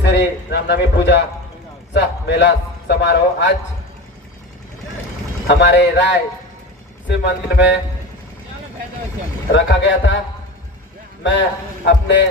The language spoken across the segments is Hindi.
श्री रामनवमी पूजा सह मेला समारोह आज हमारे राय शिव मंदिर में रखा गया था। मैं अपने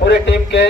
पूरे टीम के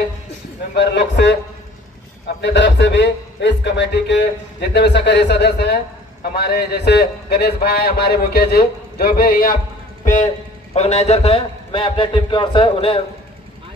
मेंबर लोग से अपने तरफ से भी इस कमेटी के जितने भी सक्रिय सदस्य हैं, हमारे जैसे गणेश भाई, हमारे मुखिया जी, जो भी यहाँ पे ऑर्गेनाइजर थे, मैं अपने टीम की ओर से उन्हें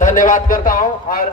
धन्यवाद करता हूँ। और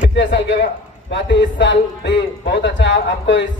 पिछले साल के बाद इस साल भी बहुत अच्छा हमको इस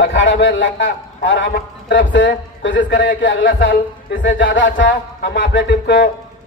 अखाड़ा में लगा और हम तरफ से कोशिश करेंगे कि अगला साल इससे ज्यादा अच्छा हम अपने टीम को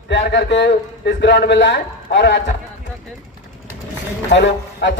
तैयार करके इस ग्राउंड में लाएं और अच्छा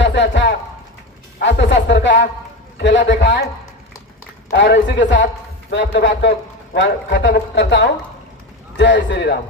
से अच्छा अस्त्र शस्त्र का खेला दिखाएं। और इसी के साथ मैं अपने बात को खत्म करता हूं। जय श्री राम।